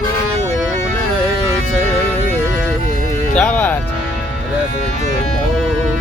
બોલે છે ક્યાં વાત રહે જો મોહ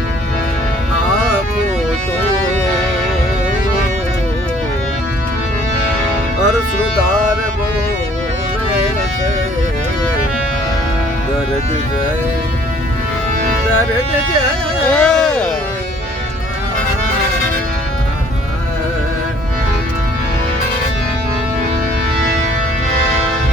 આખો તો અરસુદાર બોલે છે દર્દ જય દર્દ જય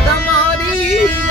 તમારી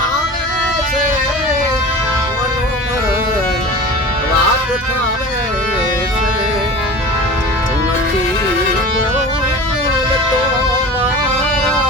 આવે છે મનોમન વાત થાવે છે નથી બોલતો મારા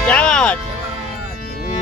ક્યાં વાત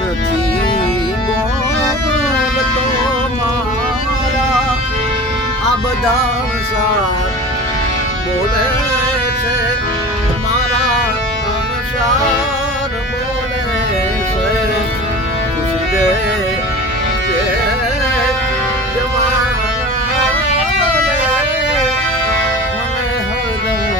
નથી બોલતો મારા આ બધા સાથ બોલે છે